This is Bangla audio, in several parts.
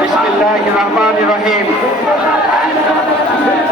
বিসমিল্লাহির রহমানির রহিম।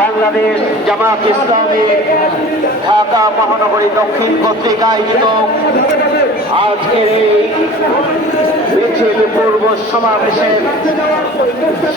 বাংলাদেশ জামাত ইসলামী ঢাকা মহানগরী দক্ষিণ কর্তৃক আয়োজিত আজকের এই মিছিল পূর্ব সমাবেশের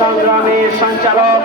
সংগ্রামী সঞ্চালক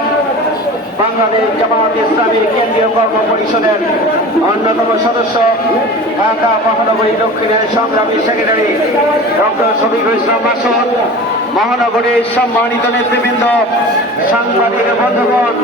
বাংলাদেশ জামাত ইসলামী কেন্দ্রীয় কর্ম পরিষদের অন্যতম সদস্য ঢাকা মহানগরী দক্ষিণের সংগ্রামী সেক্রেটারি ডক্টর শফিকুল ইসলাম মাসুদ, মহানগরীর সম্মানিত নেতৃবৃন্দ, সাংবাদিক বন্ধুগণ,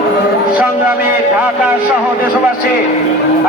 সংগ্রামী ঢাকা সহ দেশবাসী,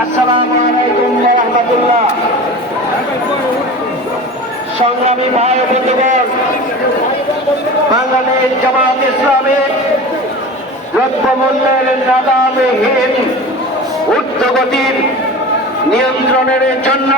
আসসালামু আলাইকুম ওয়া রাহমাতুল্লাহ। সংগ্রামী ভাই বন্ধুগণ, বাংলাদেশ জামাত ইসলামী দ্রব্যমূল্যের নাগামহীন ঊর্ধ্বগতির নিয়ন্ত্রণের জন্য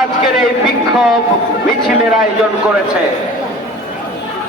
আজকের এই বিক্ষোভ মিছিলের আয়োজন করেছে।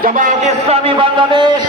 জামাত ইসলামী বাংলাদেশ